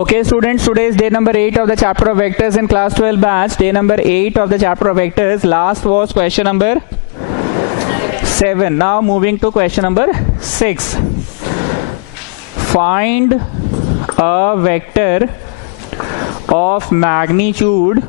Okay students, today is day number 8 of the chapter of vectors in class 12 batch. Day number 8 of the chapter of vectors. Last was question number 7. Now moving to question number 6. Find a vector of magnitude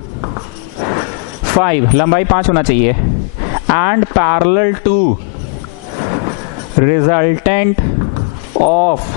5, लंबाई 5 होना चाहिए, and parallel to resultant of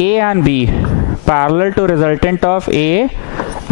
A and B, parallel to resultant of A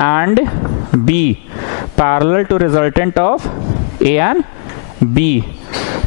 and B, parallel to resultant of A and B,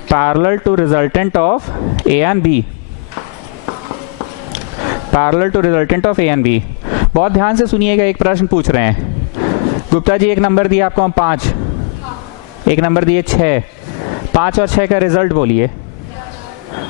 parallel to resultant of A and B, parallel to resultant of A and B. बहुत ध्यान से सुनिएगा, एक प्रश्न पूछ रहे हैं। गुप्ता जी एक नंबर दिया आपको हम 5, एक नंबर दिए 6, 5 और 6 का रिजल्ट बोलिए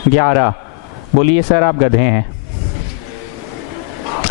11। बोलिए सर आप गधे हैं,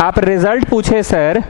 आप रिजल्ट पूछे सर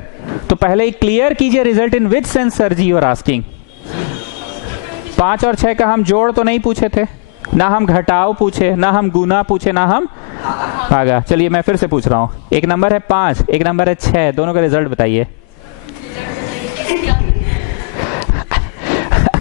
तो पहले क्लियर कीजिए result in which sense sir ji you are asking. 5 और 6 का हम जोड़ तो नहीं पूछे थे, ना हम घटाव पूछे, ना हम गुना पूछे, ना हम भागा। चलिए मैं फिर से पूछ रहा हूं, एक नंबर है 5, एक नंबर है 6, दोनों का रिजल्ट बताइए।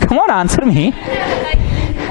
कम ऑन आंसर मी,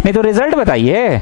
नहीं तो रिजल्ट बताइए।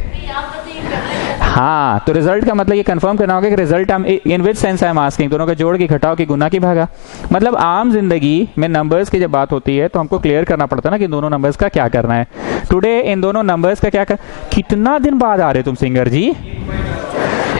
हाँ तो रिजल्ट का मतलब ये कंफर्म करना होगा कि result in which sense I am asking, दोनों के जोड़ की, घटाव की, गुना की, भागा। मतलब आम जिंदगी में नंबर्स की जब बात होती है तो हमको क्लियर करना पड़ता है ना कि दोनों नंबर्स का क्या करना है। टुडे इन दोनों नंबर्स का क्या कर। कितना दिन बाद आ रहे तुम सिंगर जी,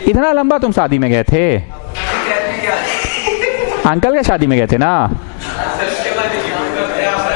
इतना लंबा तुम शादी में गए थे, अंकल के शादी में गए थे ना।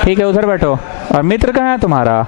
ठीक है उधर बैठो। और मित्र कहाँ है तुम्हारा?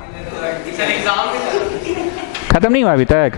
खत्म नहीं हुआ अभी तक?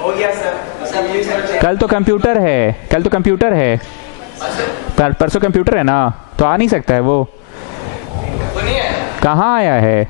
हो गया सर। कल तो कंप्यूटर है, कल तो कंप्यूटर है, परसों कंप्यूटर है ना, तो आ नहीं सकता है वो। कहाँ आया है?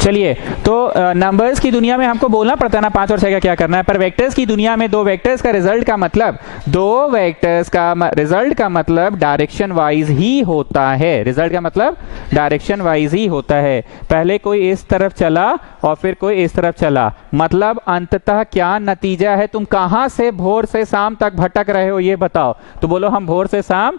चलिए तो नंबर्स की दुनिया में हमको बोलना पड़ता है ना 5 और 6 का क्या करना है, पर वेक्टर्स की दुनिया में दो वेक्टर्स का रिजल्ट का मतलब, दो वेक्टर्स का रिजल्ट का मतलब डायरेक्शन वाइज ही होता है। रिजल्ट का मतलब डायरेक्शन वाइज ही होता है। पहले कोई इस तरफ चला और फिर कोई इस तरफ चला, मतलब अंततः क्या नतीजा है? तुम कहां से भोर से शाम तक भटक रहे हो ये बताओ। तो बोलो हम भोर से शाम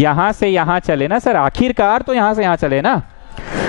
यहां से यहां चले ना सर, आखिरकार तो यहां से यहां चले ना।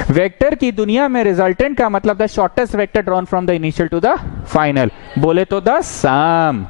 वेक्टर की दुनिया में रिजल्टेंट का मतलब the shortest vector drawn from the initial to the final, बोले तो द सम।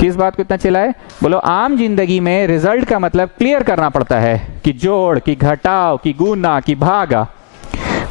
किस बात को इतना चिल्लाए? बोलो आम जिंदगी में रिजल्ट का मतलब क्लियर करना पड़ता है कि जोड़, की घटाव, की गुना, की भागा।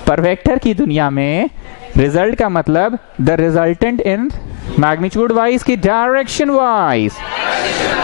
पर वेक्टर की दुनिया में रिजल्ट का मतलब the resultant in magnitude wise की direction wise,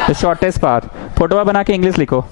the shortest path. फोटोवा बना के इंग्लिश लिखो।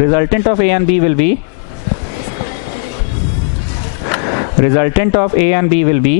Resultant of A and B will be, resultant of A and B will be,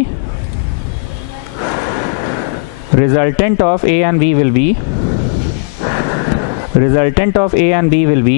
resultant of A and B will be, resultant of A and B will be,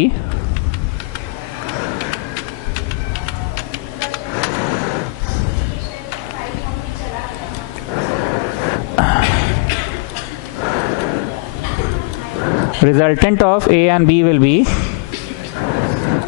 resultant of A and B will be,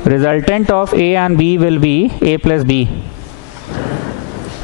resultant of A and B will be A plus B,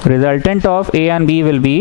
resultant of A and B will be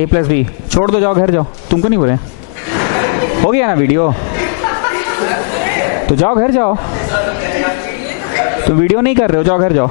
A plus B। छोड़ दो, जाओ घर जाओ, तुमको नहीं बोले, हो गया ना वीडियो, तो जाओ घर जाओ। तुम वीडियो नहीं कर रहे हो, जाओ घर जाओ,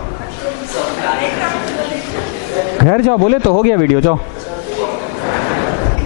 घर जाओ, बोले तो हो गया वीडियो, जाओ।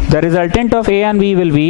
The resultant of A and B will be,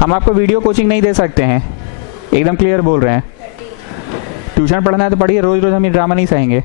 हम आपको वीडियो कोचिंग नहीं दे सकते हैं, एकदम क्लियर बोल रहे हैं। ट्यूशन पढ़ना है तो पढ़िए, रोज रोज हम ये ड्रामा नहीं सहेंगे।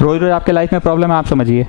रोज रोज आपके लाइफ में प्रॉब्लम है, आप समझिए।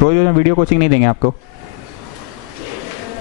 रोज रोज हम वीडियो कोचिंग नहीं देंगे आपको।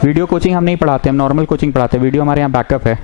वीडियो कोचिंग हम नहीं पढ़ाते, हम नॉर्मल कोचिंग पढ़ाते हैं। वीडियो हमारे यहाँ बैकअप है।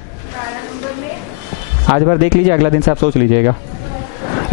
आज भर देख लीजिए, अगला दिन से आप सोच लीजिएगा।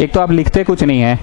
एक तो आप लिखते कुछ नहीं है,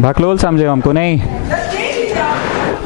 भकलोल समझे हमको नहीं।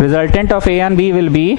Resultant of A and B will be,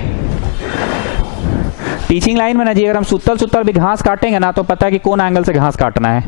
teaching line में ना जी, अगर हम सुतल सुतल भी घास काटेंगे ना तो पता है कि कौन एंगल से घास काटना है,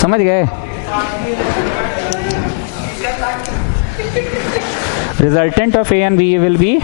समझ गए? Resultant of A and B will be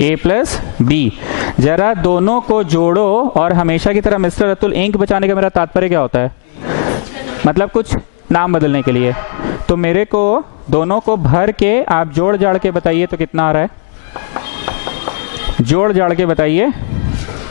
A plus B. जरा दोनों को जोड़ो और हमेशा की तरह मिस्टर अतुल इंक बचाने का मेरा तात्पर्य क्या होता है? मतलब कुछ नाम बदलने के लिए। तो मेरे को दोनों को भर के आप जोड़ जाड़ के बताइए तो कितना आ रहा है, जोड़ जाड़ के बताइए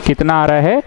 कितना आ रहा है,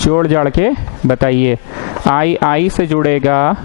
जोड़ जाड़ के बताइए। आई आई से जुड़ेगा,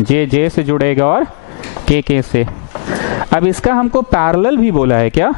जे जे से जुड़ेगा और के से। अब इसका हमको पैरेलल भी बोला है क्या,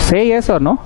से यस और नो,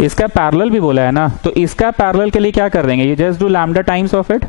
इसका पैरेलल भी बोला है ना। तो इसका पैरेलल के लिए क्या कर देंगे, ये just do lambda times of it.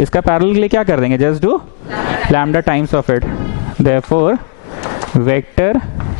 इसका पैरेलल के लिए क्या कर देंगे, just do lambda times of it. Therefore vector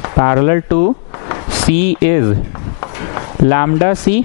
parallel to C is lambda C.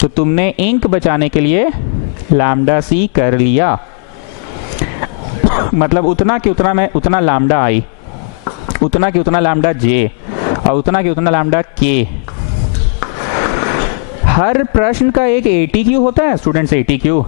तो तुमने इंक बचाने के लिए लैम्डा सी कर लिया, मतलब उतना कि उतना में उतना लैम्डा आई, उतना कि उतना लैम्डा जे और उतना कि उतना लैम्डा के। हर प्रश्न का एक ATQ होता है स्टूडेंट्स, ATQ।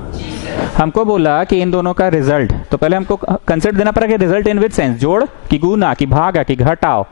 हमको बोला कि इन दोनों का रिजल्ट, तो पहले हमको कंसेप्ट देना पड़ा कि रिजल्ट इन विच सेंस, जोड़ कि गुना कि भागा कि घटाओ।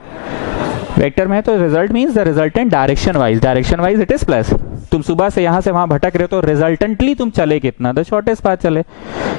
वेक्टर में तो result means the resultant direction wise, direction wise it is plus. तुम सुबह से यहां से वहां भटक रहे हो तो रिजल्टेंटली तुम चले कितना, द शॉर्टेस्ट पाथ चले।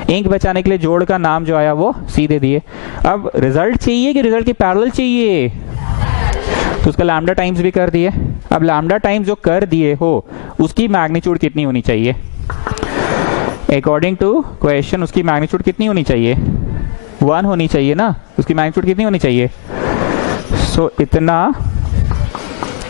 इंक बचाने के लिए जोड़ का नाम जो आया वो सीधे दिए। अब रिजल्ट चाहिए कि रिजल्ट की पैरेलल चाहिए, तो उसका लैम्डा टाइम्स भी कर दिए। अब लैम्डा टाइम्स जो कर दिए हो उसकी मैग्नीट्यूड कितनी होनी चाहिए, अकॉर्डिंग टू क्वेश्चन उसकी मैग्नीट्यूड कितनी होनी चाहिए, 1 होनी चाहिए ना। उसकी मैग्नीट्यूड कितनी होनी चाहिए, सो इतना,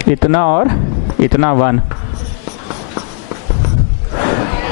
इतना और इतना 1।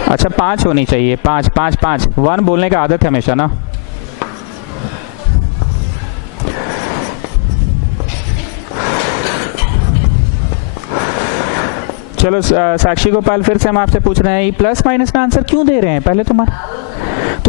अच्छा 5 होनी चाहिए, 5 5 5। 1 बोलने का आदत है हमेशा ना। चलो साक्षी गोपाल, फिर से हम आपसे पूछ रहे हैं ये प्लस माइनस का आंसर क्यों दे रहे हैं, पहले तो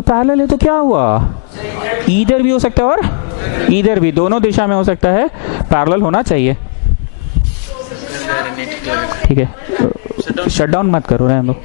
पैरेलल है तो क्या हुआ, इधर भी हो सकता है और इधर भी, दोनों दिशा में हो सकता है, पैरेलल होना चाहिए। ठीक है, शट डाउन मत करो, रहने दो,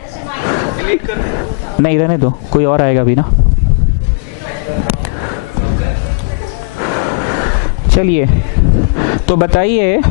नहीं रहने दो, कोई और आएगा भी ना। चलिए तो बताइए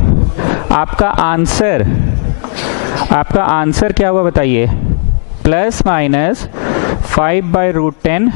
आपका आंसर क्या हुआ बताइए, प्लस माइनस 5/√10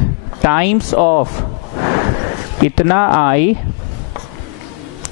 टाइम्स ऑफ इतना आई,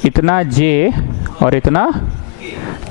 इतना जे और इतना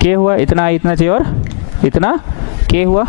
के हुआ, इतना आई इतना जे और इतना के हुआ।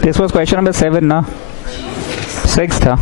This was question number 7 ना, 6 था।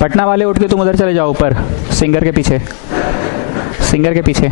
पटना वाले उठ के तुम उधर चले जाओ ऊपर, सिंगर के पीछे, सिंगर के पीछे।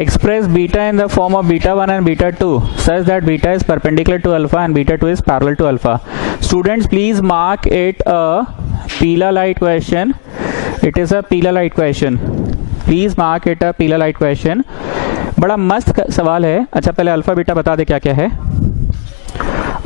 Express beta in the form of beta 1 and beta 2 such that beta is perpendicular to alpha and beta 2 is parallel to alpha. Students, please mark it a Pila light question. It is a Pila light question. Please mark it a Pila light question. बड़ा मस्त सवाल है। अच्छा पहले alpha beta बता दे क्या क्या है।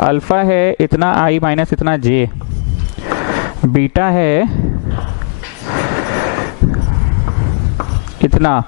अल्फा है इतना आई माइनस इतना जे, बीटा है इतना,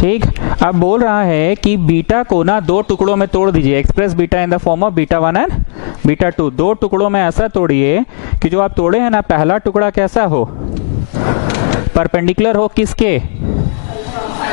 ठीक। अब बोल रहा है कि बीटा को ना दो टुकड़ों में तोड़ दीजिए, express beta in the form of beta 1 and beta 2। दो टुकड़ों में ऐसा तोड़िए कि जो आप तोड़े हैं ना, पहला टुकड़ा कैसा हो, परपेंडिकुलर हो किसके,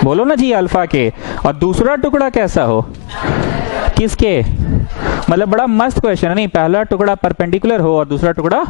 बोलो ना जी अल्फा के, और दूसरा टुकड़ा कैसा हो किसके। मतलब बड़ा मस्त क्वेश्चन है नहीं, पहला टुकड़ा परपेंडिकुलर हो और दूसरा टुकड़ा,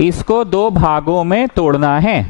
इसको दो भागों में तोड़ना है,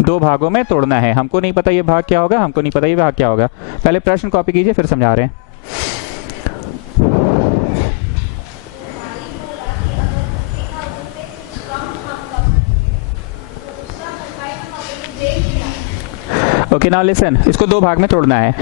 दो भागों में तोड़ना है। हमको नहीं पता ये भाग क्या होगा, हमको नहीं पता ये भाग क्या होगा। पहले प्रश्न कॉपी कीजिए फिर समझा रहे हैं। ओके नाउ लिसन, इसको दो भाग में तोड़ना है।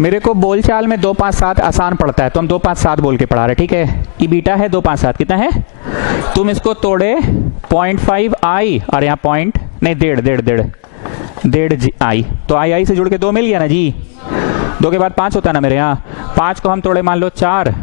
मेरे को बोलचाल में 2 5 7 आसान पड़ता है तो हम 2 5 7 बोल के पढ़ा रहे, ठीक है। ये बीटा है 2 5 7 कितना है, तुम इसको तोड़े 0.5 आई और यहाँ पॉइंट नहीं 1.5 आई, तो आई से जुड़ के 2 मिल गया ना जी। 2 के बाद 5 होता है ना मेरे यहाँ, 5 को हम तोड़े मान लो 4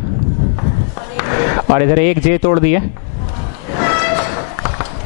और इधर एक जे तोड़ दिए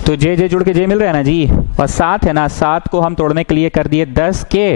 तो जे जुड़ के जे मिल रहा है ना जी। और 7 है ना, 7 को हम तोड़ने के लिए कर दिए 10 के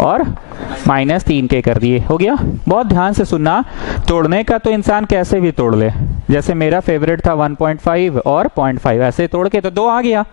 और -3 के कर दिए, हो गया। बहुत ध्यान से सुनना, तोड़ने का तो इंसान कैसे भी तोड़ ले, जैसे मेरा फेवरेट था 1.5 और 0.5, ऐसे तोड़ के तो 2 आ गया।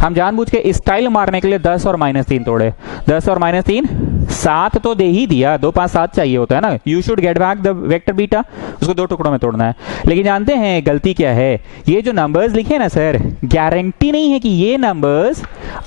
हम जानबूझ के स्टाइल मारने के लिए 10 और -3 तोड़े, 10 और -3 7 तो दे ही दिया, 2 5 7 चाहिए होता है ना। You should get back the vector beta, उसको 2 टुकड़ों में तोड़ना है। लेकिन जानते हैं गलती क्या है, ये जो नंबर्स लिखे ना सर, गारंटी नहीं है कि ये नंबर्स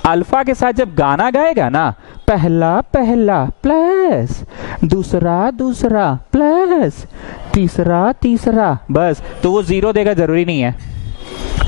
अल्फा के साथ जब गाना गाएगा ना, पहला पहला प्लस दूसरा दूसरा प्लस तीसरा तीसरा, बस तो वो 0 देगा, जरूरी नहीं है।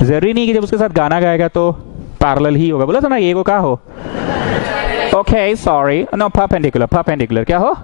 जरूरी नहीं कि जब उसके साथ गाना गाएगा तो पैरेलल ही होगा। बोला था ना ये को क्या हो, ओके सॉरी नो परपेंडिकुलर क्या हो,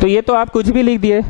तो ये तो आप कुछ भी लिख दिए।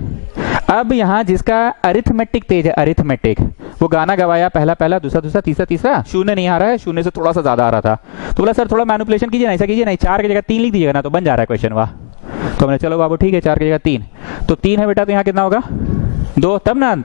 अब यहाँ जिसका अरिथमेटिक तेज है, अरिथमेटिक, वो गाना गवाया पहला पहला दूसरा दूसरा तीसरा तीसरा, शून्य नहीं आ रहा है, शून्य से थोड़ा सा ज्यादा आ रहा था, तो बोला सर थोड़ा मैनिपुलेशन कीजिए ना, ऐसा कीजिए ना 4 की जगह 3 लिख दीजिएगा ना, तो बन जा रहा है क्वेश्चन। वाह, तो मैंने चलो बाबू ठीक है 4 की जगह 3, तो 3 है बेटा, तो यहाँ कितना होगा 2, तब ना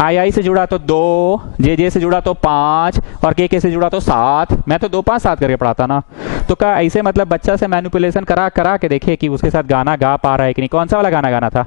आई से जुड़ा तो 2, जे से जुड़ा तो 5 और के से जुड़ा तो 7। मैं तो 2 5 7 करके पढ़ाता ना, तो क्या ऐसे मतलब बच्चा से मैनिपुलेशन करा करा के देखे कि उसके साथ गाना गा पा रहा है कि नहीं। कौन सा वाला गाना गाना था,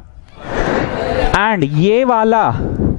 एंड ये वाला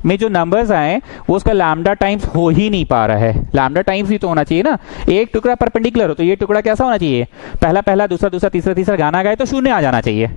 में जो नंबर्स आए वो उसका लैम्डा टाइम्स हो ही नहीं पा रहा है। लैम्डा टाइम्स ही तो होना चाहिए ना, एक टुकड़ा परपेंडिकुलर हो तो ये टुकड़ा कैसा होना चाहिए, पहला पहला दूसरा दूसरा तीसरा तीसरा, गाना गाए तो 0 आ जाना चाहिए,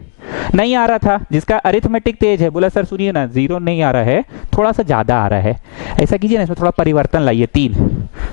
नहीं आ रहा था। जिसका अरिथमेटिक तेज है, बोला सर सुनिए ना 0 नहीं आ रहा है, थोड़ा सा ज्यादा आ रहा है, ऐसा कीजिए ना इसमें थोड़ा परिवर्तन लाइए 3,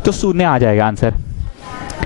तो 0 आ जाएगा आंसर,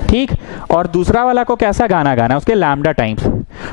ठीक। और दूसरा वाला को कैसा गाना गाना, उसके लैम्डा टाइम्स।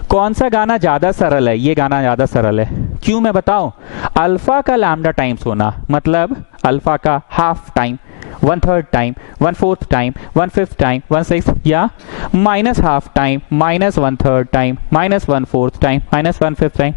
कौन सा गाना ज्यादा सरल है, ये गाना ज्यादा सरल है, क्यों मैं बताऊं, अल्फा का लैम्डा टाइम्स होना मतलब अल्फा का half time, 1/3 time, 1/4 time, 1/5 time, 1/6 या -½ टाइम, -1/3 टाइम, -1/4 टाइम, -1/5 टाइम,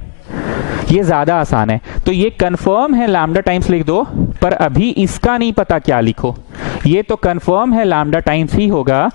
ये ज्यादा आसान है। तो ये कंफर्म है लैम्डा टाइम्स लिख दो, पर अभी इसका नहीं पता क्या लिखो। ये तो कंफर्म है लैम्डा टाइम्स ही होगा,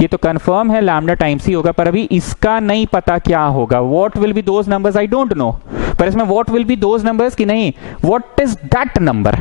ये तो कंफर्म है लैम्डा टाइम्स ही होगा, पर अभी इसका नहीं पता क्या होगा। What will be those numbers I don't know, पर इसमें what will be those numbers की नहीं, what is that number,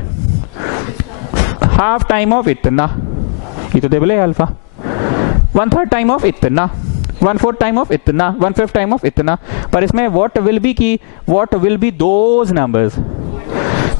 half time of इतना, ये तो दे बोले अल्फा, 1/3 टाइम ऑफ इतना, 1/4 टाइम ऑफ इतना, 1/5 टाइम ऑफ इतना, पर इसमें व्हाट विल बी की what will be those numbers.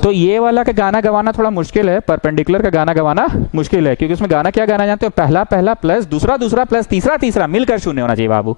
तो ये वाला का गाना गवाना थोड़ा मुश्किल है, परपेंडिकुलर का गाना गवाना मुश्किल है, क्योंकि उसमें गाना क्या गाना जानते हो, पहला पहला प्लस दूसरा दूसरा प्लस तीसरा तीसरा मिलकर 0 होना चाहिए बाबू।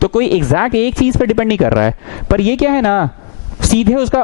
तो कोई एग्जैक्ट एक चीज पे डिपेंड नहीं कर रहा है, पर ये क्या है ना, सीधे उसका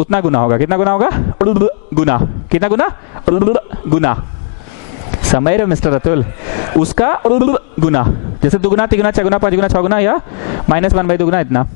उतना गुना होगा, कितना गुना होगा, गुना, कितना गुना, गुना, समझ रहे मिस्टर अतुल, उसका गुना, जैसे दुगुना तिगुना चगुना पांचगुना छगुना या -1/2 गुना इतना।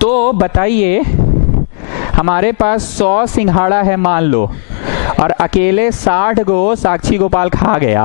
तो बताइए हमारे पास 100 सिंघाड़ा है मान लो, और अकेले 60 गो साक्षी गोपाल खा गया,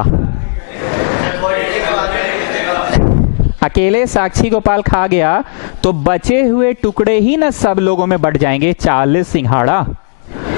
अकेले साक्षी गोपाल खा गया, तो बचे हुए टुकड़े ही ना सब लोगों में बढ़ जाएंगे 40 सिंघाड़ा।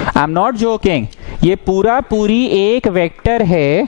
आई एम नॉट जोकिंग, ये पूरा पूरी एक वेक्टर है,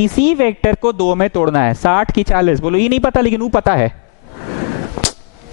इसी वेक्टर को 2 में तोड़ना है, 60 की 40। बोलो ये नहीं पता लेकिन वो पता है,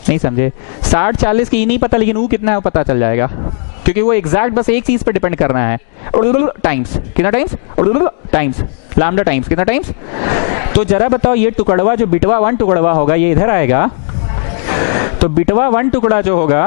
नहीं समझे, 60 40 की नहीं पता लेकिन वो कितना है वो पता चल जाएगा, क्योंकि वो एग्जैक्ट बस एक चीज पे डिपेंड करना है, टाइम्स, कितना टाइम्स, टाइम्स लैम्डा टाइम्स, कितना टाइम्स। तो जरा बताओ ये टुकड़वा जो बिटवा 1 टुकड़वा होगा ये इधर आएगा, तो बिटवा 1 टुकड़ा जो होगा,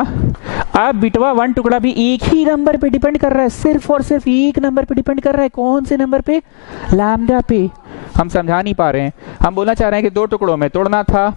अब बिटवा 1 टुकड़ा भी एक ही नंबर पे डिपेंड कर रहा है, सिर्फ और सिर्फ एक नंबर पे डिपेंड कर रहा है, कौन से नंबर पे, लैम्डा पे। हम समझा नहीं पा रहे हैं, हम बोलना चाह रहे हैं कि 2 टुकड़ों में तोड़ना था,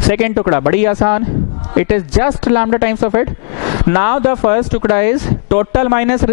सेकेंड टुकड़ा बड़ी आसान, it is just lambda times of it. Now the first टुकड़ा इज टोटल माइनस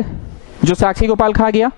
जो साक्षी गोपाल खा गया,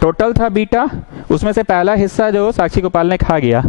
टोटल था बीटा, उसमें से पहला हिस्सा जो साक्षी गोपाल ने खा गया,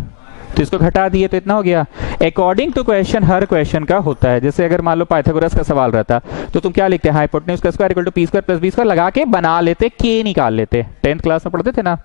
तो इसको घटा दिए तो इतना हो गया। अकॉर्डिंग टू क्वेश्चन, हर क्वेश्चन का होता है, जैसे अगर मान लो पाइथागोरस का सवाल रहता तो तुम क्या लिखते, हाइपोटेन्यूज का square equal to p² + b² लगा के बना लेते, के निकाल लेते, 10th क्लास में पढ़ते थे ना।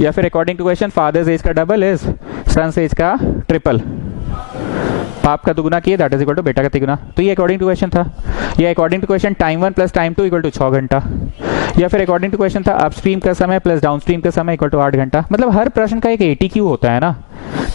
या फिर according to question father's age का डबल इज सन्स एज का ट्रिपल, पाप का दुगुना किए दैट इज इक्वल टू बेटा का तिगुना। तो ये अकॉर्डिंग टू क्वेश्चन था, या according to question time 1 plus time 2 equal to 6 घंटा, या फिर अकॉर्डिंग टू क्वेश्चन था अपस्ट्रीम का समय प्लस डाउनस्ट्रीम का समय इक्वल टू 8 घंटा। मतलब हर प्रश्न का एक ATQ होता है ना,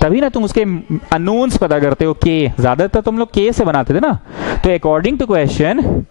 तभी ना तुम उसके अननोन्स पता करते हो। के ज्यादातर तुम लोग के से बनाते थे ना। तो अकॉर्डिंग टू क्वेश्चन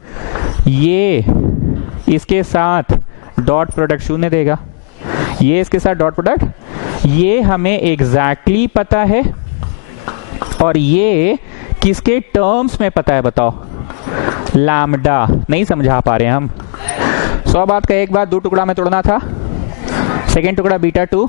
ये इसके साथ डॉट प्रोडक्ट 0 देगा, ये इसके साथ डॉट प्रोडक्ट, ये हमें एग्जैक्टली पता है, और ये किसके टर्म्स में पता है बताओ? लैम्डा। नहीं समझा पा रहे हैं हम। 100 बात का एक बात 2 टुकड़ा में तोड़ना था। सेकेंड टुकड़ा बीटा 2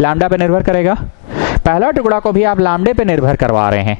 लैम्डा पे निर्भर करेगा। पहला टुकड़ा को भी आप लैम्डे पे निर्भर करवा रहे हैं।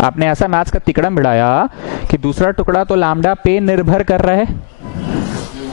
आपने ऐसा मैथ्स का तिकड़म बिड़ाया कि दूसरा टुकड़ा तो लैम्डा पे निर्भर कर रहा है,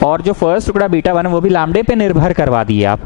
और जो फर्स्ट टुकड़ा बीटा 1 है वो भी लैम्डे पे निर्भर करवा दिए। आप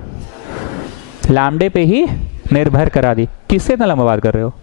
लैम्डे पे ही निर्भर करा दी। किससे इतना लंबा बात कर रहे हो?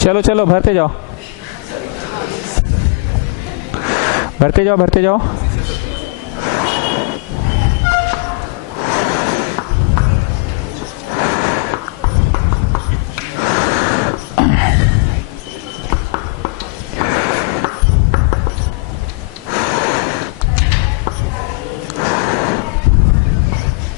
चलो चलो भरते जाओ, भरते जाओ, भरते जाओ।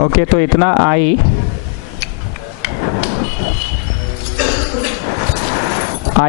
ओके, तो इतना आई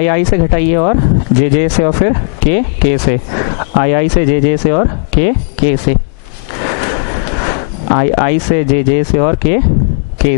आई से घटाइए, और जे से, और फिर के से। आई से जे से, और के से। आई से जे से, और के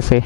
से।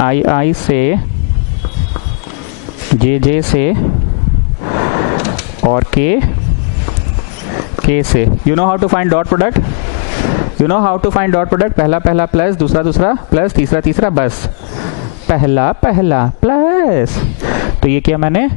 आई से जे से, और के से। You know how to find dot product? You know how to find dot product? पहला पहला प्लस दूसरा दूसरा प्लस तीसरा तीसरा, बस पहला पहला प्लस। तो ये क्या मैंने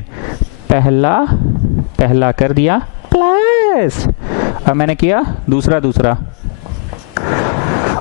पहला पहला कर दिया प्लस, अब मैंने किया दूसरा दूसरा,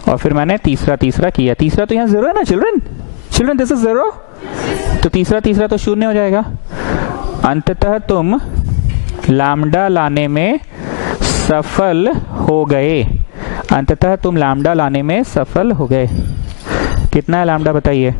और फिर मैंने तीसरा तीसरा किया। तीसरा तो यहाँ 0 है ना चिल्ड्रन? Children this is 0। तो तीसरा तीसरा तो 0 हो जाएगा। अंततः तुम लैम्डा लाने में सफल हो गए। अंततः तुम लैम्डा लाने में सफल हो गए। कितना है लैम्डा बताइए?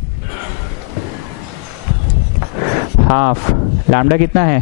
हाफ। लैम्डा कितना है?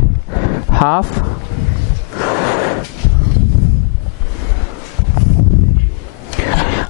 हाफ।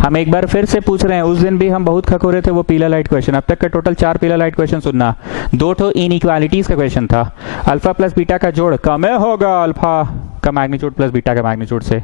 हम एक बार फिर से पूछ रहे हैं, उस दिन भी हम बहुत खकोरे थे वो पीला लाइट क्वेश्चन। अब तक का टोटल 4 पीला लाइट क्वेश्चन सुनना। 2 ठो इनइक्वालिटीज का क्वेश्चन था। अल्फा प्लस बीटा का जोड़ कम होगा अल्फा का मैग्नीट्यूड प्लस बीटा का मैग्नीट्यूड से।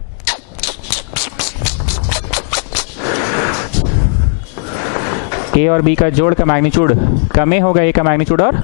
ए और बी का जोड़ का मैग्नीट्यूड कम होगा ए का मैग्नीट्यूड, और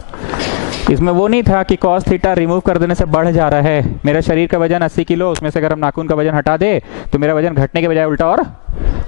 इसमें वो नहीं था कि cos थीटा रिमूव कर देने से बढ़ जा रहा है। मेरा शरीर का वजन 80 किलो, उसमें से अगर हम नाखून का वजन हटा दे तो मेरा वजन घटने के बजाय उल्टा और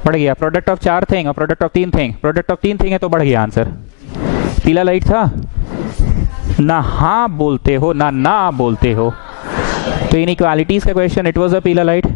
बढ़ गया। प्रोडक्ट ऑफ 4 थिंग और product of 3 thing. Product of 3 thing है तो बढ़ गया आंसर। पीला लाइट था ना? हाँ बोलते हो ना बोलते हो। तो इनइक्वालिटीज का क्वेश्चन, इट वाज अ पीला लाइट।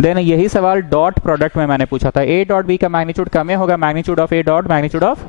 देन यही सवाल डॉट प्रोडक्ट में मैंने पूछा था। ए डॉट बी का मैग्नीट्यूड कम होगा magnitude of A dot magnitude of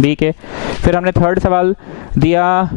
B के। फिर हमने थर्ड सवाल दिया,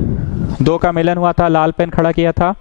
2 का मिलन हुआ था, लाल पेन खड़ा किया था।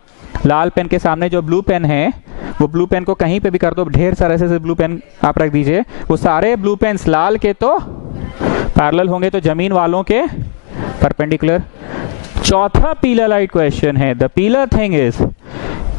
लाल पेन के सामने जो ब्लू पेन है, वो ब्लू पेन को कहीं पे भी कर दो, ढेर सारे ऐसे ब्लू पेन आप रख दीजिए, वो सारे ब्लू पेन्स लाल के तो पैरेलल होंगे, तो जमीन वालों के परपेंडिकुलर। चौथा पीला लाइट क्वेश्चन है, द पीला थिंग इज,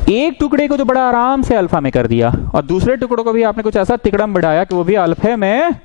एक टुकड़े को तो बड़ा आराम से अल्फा में कर दिया, और दूसरे टुकड़ों को भी आपने कुछ ऐसा तिकड़म बढ़ाया कि वो भी अल्फे में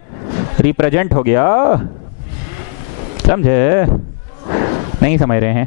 रिप्रेजेंट हो गया। समझे? नहीं समझ रहे हैं?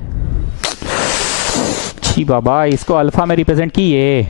छी बाबा, इसको अल्फा में रिप्रेजेंट किए,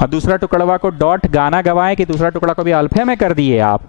और दूसरा टुकड़ा को डॉट गाना गवाए कि दूसरा टुकड़ा को भी अल्फे में कर दिए आप।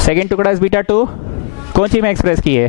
सेकेंड टुकड़ा इज बीटा 2, कौन सी में एक्सप्रेस किए?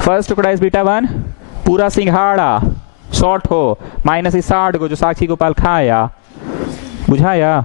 फर्स्ट टुकड़ा इज बीटा 1, पूरा सिंघाड़ा शॉर्ट हो माइनस इस 60 को जो साक्षी गोपाल खाया। बुझाया?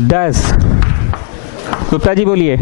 दस। गुप्ता जी बोलिए,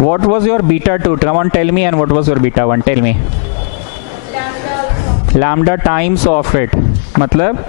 what was your beta 2? Come on, tell me, and what was your beta 1? Tell me. Lambda times of it. मतलब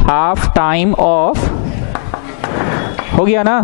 हाफ टाइम ऑफ, हो गया ना।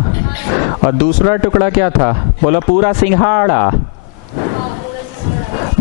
और दूसरा टुकड़ा क्या था, बोलो पूरा सिंघाड़ा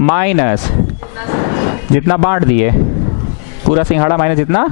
माइनस जितना बांट दिए, पूरा सिंघाड़ा माइनस जितना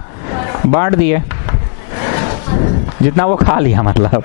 बांट दिए, जितना वो खा लिया मतलब।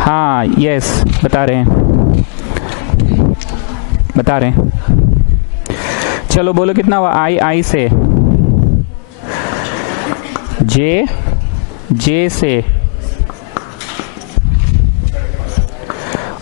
हाँ यस, बता रहे हैं, बता रहे हैं। चलो बोलो कितना हुआ, आई से, जे से,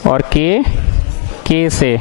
और के से।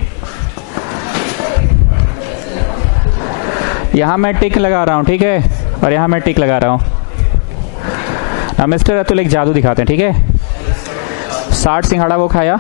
यहां मैं टिक लगा रहा हूं, ठीक है, और यहां मैं टिक लगा रहा हूं। अब मिस्टर अतुल एक जादू दिखाते हैं, ठीक है। 60 सिंघाड़ा वो खाया,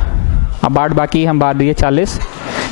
अब बाकी हम बांट दिए 40।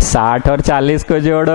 60 और 40 को जोड़ो,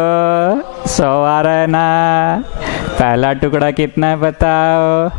100 आ रहा है ना। पहला टुकड़ा कितना है बताओ,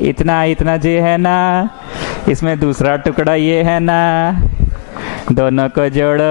इतना जे है ना, इसमें दूसरा टुकड़ा ये है ना, दोनों को जोड़ो।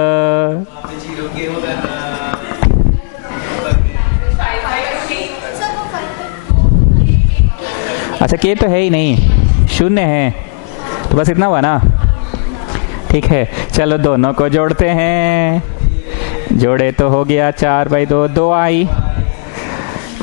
अच्छा के तो है ही नहीं, 0 है, तो बस इतना हुआ ना, ठीक है। चलो दोनों को जोड़ते हैं, जोड़े तो हो गया 4/2, 2 आई,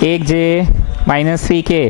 1 जे माइनस सी के।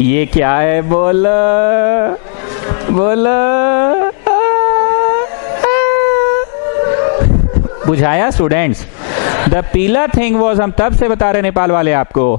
ये क्या है बोलो, बोलो। बुझाया स्टूडेंट्स? द पीला थिंग वॉज, हम तब से बता रहे नेपाल वाले आपको,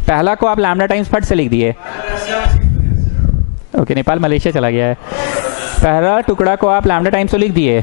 पहला को आप लैम्डा टाइम्स फट से लिख दिए। ओके, नेपाल मलेशिया चला गया है। पहला टुकड़ा को आप लैम्डा टाइम्स तो लिख दिए,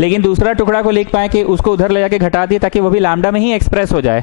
लेकिन दूसरा टुकड़ा को लिख पाए कि उसको उधर ले जाके घटा दिए ताकि वो भी लैम्डा में ही एक्सप्रेस हो जाए,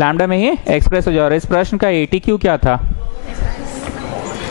लैम्डा में ही एक्सप्रेस हो जाए। और इस प्रश्न का ATQ क्या था,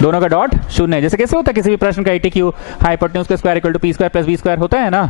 दोनों का डॉट 0 है। जैसे कैसे होता है किसी भी प्रश्न का ATQ, हाइपोटेन्यूज का square equal to P² + V² होता है ना,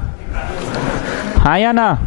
हाँ या ना।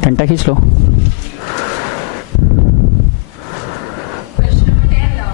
घंटा खींच लो।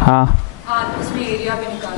हाँ, उसमें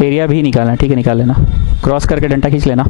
एरिया भी निकालना, ठीक है, निकाल लेना, क्रॉस करके डंडा खींच लेना।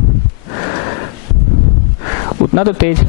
उतना तो तेज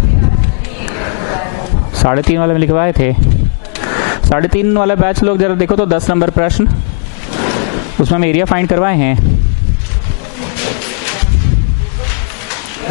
3.5 वाले में लिखवाए थे। 3.5 वाला बैच लोग जरा देखो तो 10 नंबर प्रश्न, उसमें हम एरिया फाइंड करवाए हैं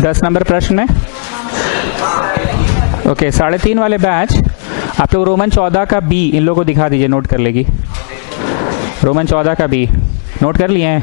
10 नंबर प्रश्न में। ओके, 3.5 वाले बैच आप लोग रोमन 14 का बी इन लोगों को दिखा दीजिए, नोट कर लेगी। रोमन 14 का बी नोट कर लिए हैं?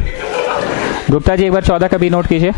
गुप्ता जी एक बार 14 का बी नोट कीजिए।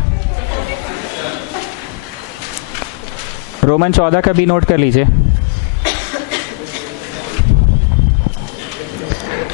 रोमन 14 का बी नोट कर लीजिए।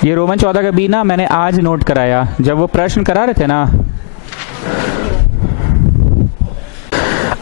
ये रोमन 14 का बी ना मैंने आज नोट कराया, जब वो प्रश्न करा रहे थे ना।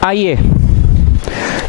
आइए,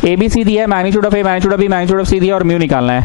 ABC दिया है, magnitude of A, magnitude of B, magnitude of C दिया और म्यू निकालना है।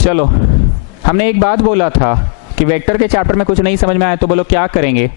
चलो, हमने एक बात बोला था कि वेक्टर के चैप्टर में कुछ नहीं समझ में आया तो बोलो क्या करेंगे,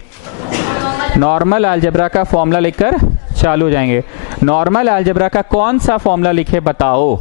नॉर्मल अलजेब्रा का फॉर्मूला लिखकर चालू हो जाएंगे। नॉर्मल अलजेब्रा का कौन सा फॉर्मूला लिखे बताओ?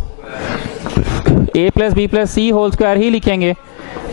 a + b + c whole square ही लिखेंगे।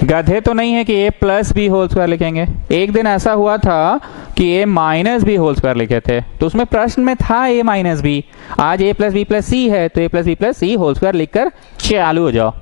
गधे तो नहीं है कि ए प्लस बी होल स्क्वायर लिखेंगे। एक दिन ऐसा हुआ था कि ए माइनस बी होल स्क्वायर लिखे थे, तो उसमें प्रश्न में था ए माइनस बी। आज ए प्लस बी प्लस सी है, तो ए प्लस बी प्लस सी होल स्क्वायर लिखकर चालू हो जाओ।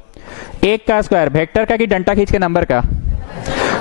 एक का स्क्वायर वेक्टर का कि डंडा खींच के नंबर का,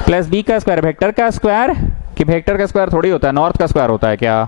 प्लस बी का स्क्वायर वेक्टर का स्क्वायर कि वेक्टर का स्क्वायर थोड़ी होता है, नॉर्थ का स्क्वायर होता है क्या,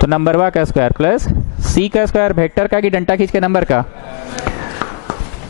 तो नंबर वा का स्क्वायर प्लस सी का स्क्वायर वेक्टर का कि डंडा खींच के नंबर का,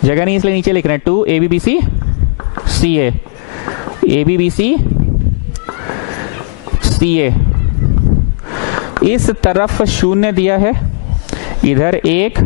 जगह नहीं इसलिए नीचे लिख रहे हैं 2 A B B C C A B B C C A. इस तरफ शून्य दिया है, इधर 1,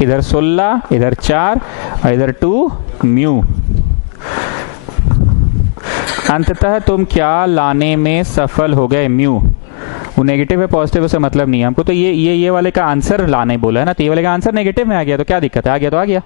इधर 16, इधर 4 और इधर 2 म्यू। अंततः तुम क्या लाने में सफल हो गए, म्यू। वो नेगेटिव है पॉजिटिव से मतलब नहीं है हमको, तो ये वाले का आंसर लाने बोला है ना, तो ये वाले का आंसर नेगेटिव में आ गया, तो क्या दिक्कत है, आ गया तो आ गया।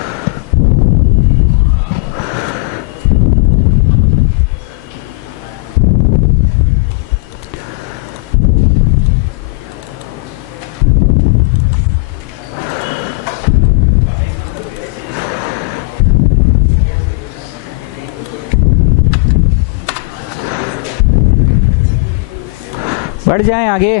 बढ़ जाएं आगे,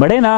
बढ़े ना।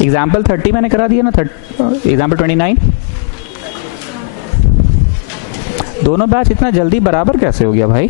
एग्जाम्पल 30 मैंने करा दिया ना, एग्जाम्पल 29। दोनों बैच इतना जल्दी बराबर कैसे हो गया भाई?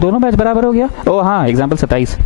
दोनों बैच बराबर हो गया। ओ हाँ, एग्जाम्पल 27।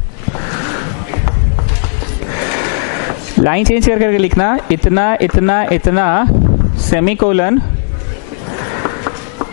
लाइन चेंज कर करके लिखना, इतना इतना इतना सेमीकोलन,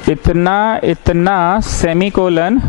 इतना इतना सेमीकोलन,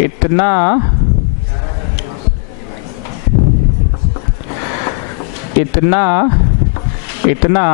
इतना इतना इतना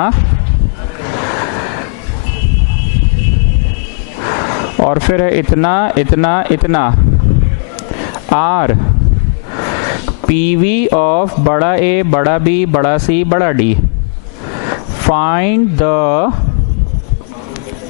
और फिर है इतना इतना इतना आर पीवी ऑफ बड़ा ए बड़ा बी बड़ा सी बड़ा D. Find the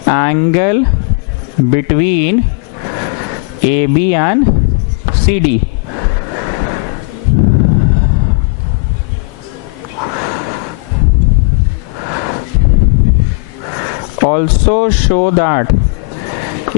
angle between A B and C D. Also show that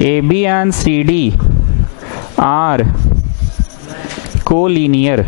AB and CD are collinear.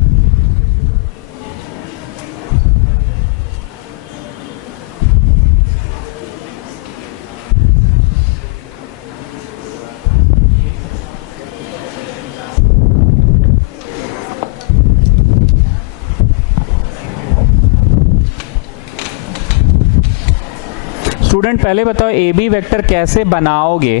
Student पहले बताओ ए बी वेक्टर कैसे बनाओगे?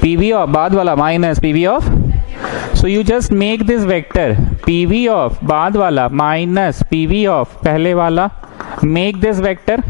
पीवी ऑफ बाद वाला minus PV of, so you just make this vector PV of बाद वाला minus PV of पहले वाला, मेक दिस वेक्टर।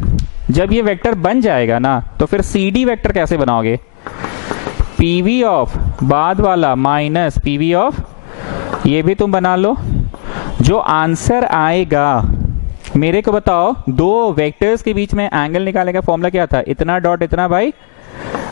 जब ये वेक्टर बन जाएगा ना, तो फिर सी डी वेक्टर कैसे बनाओगे? पीवी ऑफ बाद वाला माइनस पीवी ऑफ, ये भी तुम बना लो। जो आंसर आएगा मेरे को बताओ, दो वेक्टर्स के बीच में एंगल निकालने का फॉर्मूला क्या था? इतना डॉट इतना बाई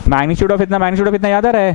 मैग्नीट्यूड ऑफ इतना, मैग्नीट्यूड ऑफ इतना याद आ रहा है?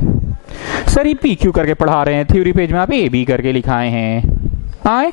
सर ये पी क्यू करके पढ़ा रहे हैं, थ्योरी पेज में आप ए बी करके लिखाए हैं। आए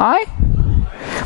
आए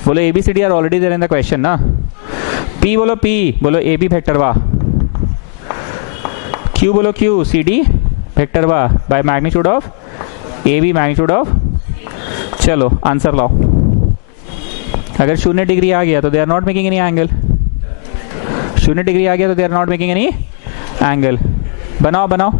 बोलो A B C D are already there in the question ना। पी बोलो पी, बोलो ए बी वेक्टर वाह, क्यू बोलो क्यू सी डी वेक्टर वाह by magnitude of A B magnitude of. चलो आंसर लाओ। अगर 0 डिग्री आ गया तो they are not making any angle. 0 degree आ गया तो they are not making any angle. बनाओ बनाओ।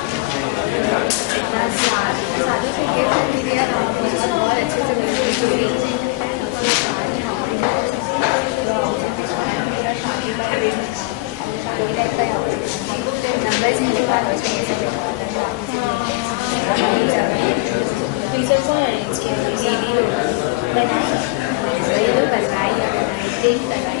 ये लोग करवाई या बनाई देख करवाई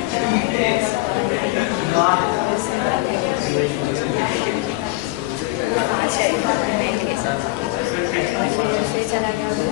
से चला गया और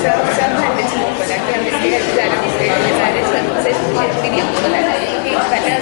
सब घर में ठीक बोला कि हम इसके ज़्यादा सबसे मेरी हमको लगा कि पता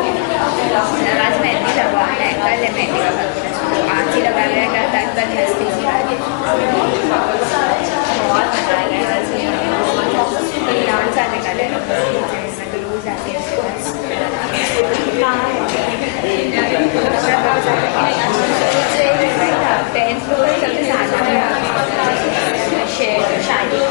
आज मेहंदी लगवाना है, कल है मेहंदी का फंक्शन, आज ही लगा रहा है, कल हस्ती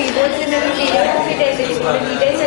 कीबोर्ड से मैं डिटेल से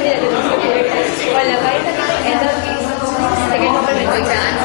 और लगाई था ऐसा सेकंड नंबर में कोई chance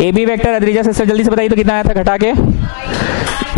A B vector Adrija sister जल्दी से बताइए तो कितना आया था घटा के?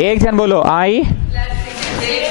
एक जन बोलो आई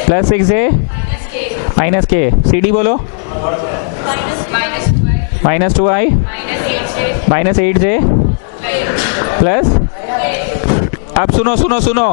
प्लस 6 माइनस के। सी डी बोलो minus 2i minus 8j plus. अब सुनो सुनो सुनो,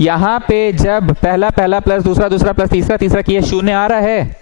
यहाँ पे जब पहला पहला प्लस दूसरा दूसरा प्लस तीसरा तीसरा किए शून्य आ रहा है।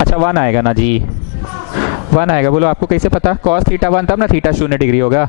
अच्छा 1 आएगा ना जी, 1 आएगा। बोलो आपको कैसे पता? cos थीटा 1 तब ना थीटा 0 डिग्री होगा।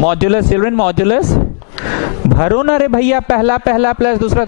मॉड्यूलस चिल्ड्रन, मॉड्यूलस भरो ना रे भैया, पहला पहला प्लस दूसरा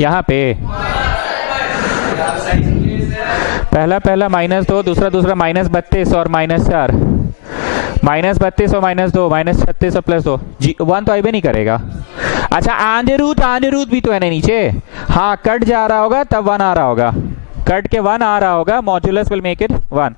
यहाँ पे पहला पहला -2 दूसरा दूसरा -32 और -4 -32 और -2 -36 और +2 जी 1 तो आइबे नहीं करेगा। अच्छा आंधे रूट भी तो है ना नीचे। हाँ कट जा रहा होगा तब 1 आ रहा होगा, कट के 1 आ रहा होगा। Modulus will make it 1।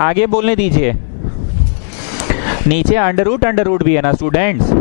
आगे बोलने दीजिए। नीचे अंडर रूट भी है ना स्टूडेंट्स।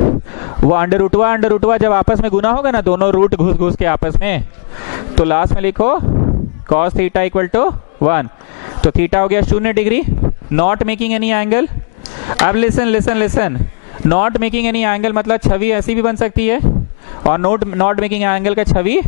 वो अंडर रूटवा जब आपस में गुना होगा ना, दोनों रूट घुस के आपस में, तो लास्ट में लिखो cos थीटा इक्वल टू 1। तो थीटा हो गया 0 degree, not making any angle. अब listen, not making any angle मतलब छवि ऐसी भी बन सकती है और नॉट मेकिंग एंगल का छवि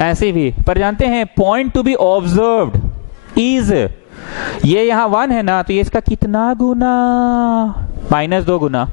ऐसी भी। पर जानते हैं point to be observed is, ये यहाँ 1 है ना, तो ये इसका कितना गुना? -2 गुना।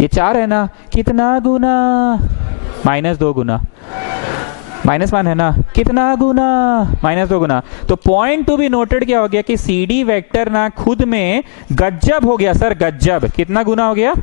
ये 4 है ना, कितना गुना? -2 गुना। -1 है ना, कितना गुना? -2 गुना। तो पॉइंट टू बी नोटेड क्या हो गया कि सी डी वेक्टर ना खुद में गज्जब हो गया सर, गज्जब। कितना गुना हो गया?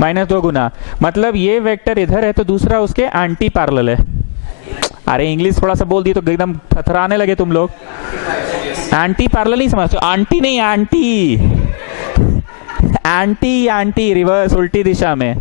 -2 गुना। मतलब ये वेक्टर इधर है तो दूसरा उसके एंटी पैरेलल है। अरे इंग्लिश थोड़ा सा बोल दी तो एकदम थथराने लगे तुम लोग। एंटी पैरेलल नहीं समझते? आंटी नहीं, एंटी एंटी एंटी रिवर्स, उल्टी दिशा में।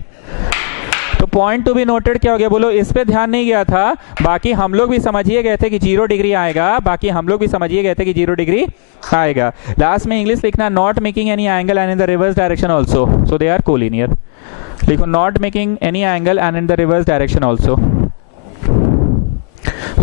तो पॉइंट टू बी नोटेड क्या हो गया बोलो? इस पे ध्यान नहीं गया था, बाकी हम लोग भी समझिए गए थे कि 0 डिग्री आएगा, बाकी हम लोग भी समझिए गए थे कि 0 डिग्री आएगा। लास्ट में इंग्लिश लिखना, not making any angle and in the reverse direction also, so they are collinear. लिखो not making any angle and in the reverse direction also,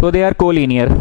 so they are collinear.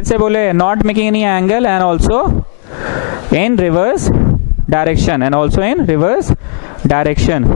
से बोले not making any angle and also in reverse direction, and also in reverse direction.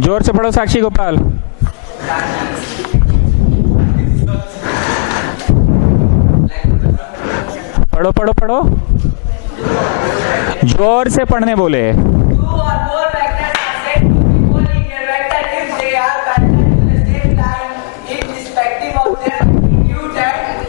जोर से पढ़ो साक्षी गोपाल। पढ़ो पढ़ो पढ़ो, जोर से पढ़ने बोले।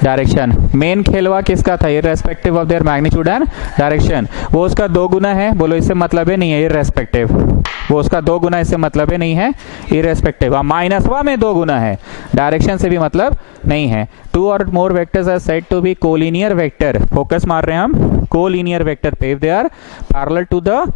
डायरेक्शन मेन खेलवा किसका था? Irrespective of their magnitude and direction. वो उसका 2 गुना है, बोलो इससे मतलब ही नहीं है इररेस्पेक्टिव। वो उसका 2 गुना, इससे मतलब ही नहीं है इररेस्पेक्टिव। माइनसवा में 2 गुना है, डायरेक्शन से भी मतलब नहीं है। 2 और more vectors are said to be collinear vector. Focus मार रहे हैं हम, कोलिनियर वेक्टर पे if they are parallel to the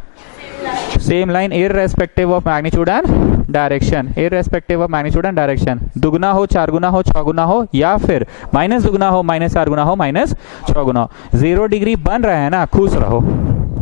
same line irrespective of magnitude and direction, irrespective of magnitude and direction। दुगुना हो, 4 गुना हो, 6 गुना हो, या फिर माइनस दुगुना हो, माइनस 4 गुना हो, माइनस 6 गुना हो। 0 डिग्री बन रहा है ना, खुश रहो।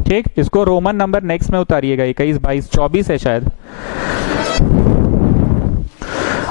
ठीक, इसको रोमन नंबर नेक्स्ट में उतारिएगा। 21, 22, 24 है शायद।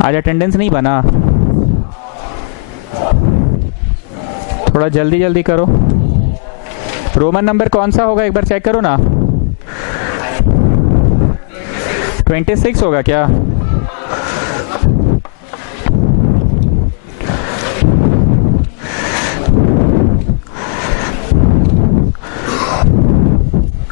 आज अटेंडेंस नहीं बना, थोड़ा जल्दी जल्दी करो। रोमन नंबर कौन सा होगा एक बार चेक करो ना। 26 होगा क्या?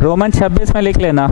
रोमन 26 में लिख लेना।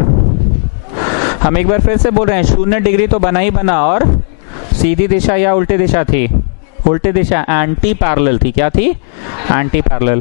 हम एक बार फिर से बोल रहे हैं, 0 डिग्री तो बना ही बना, और सीधी दिशा या उल्टी दिशा थी? उल्टी दिशा, एंटी पैरेलल थी। क्या थी? Anti parallel.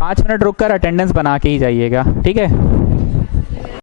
5 मिनट रुककर अटेंडेंस बना के ही जाइएगा, ठीक है।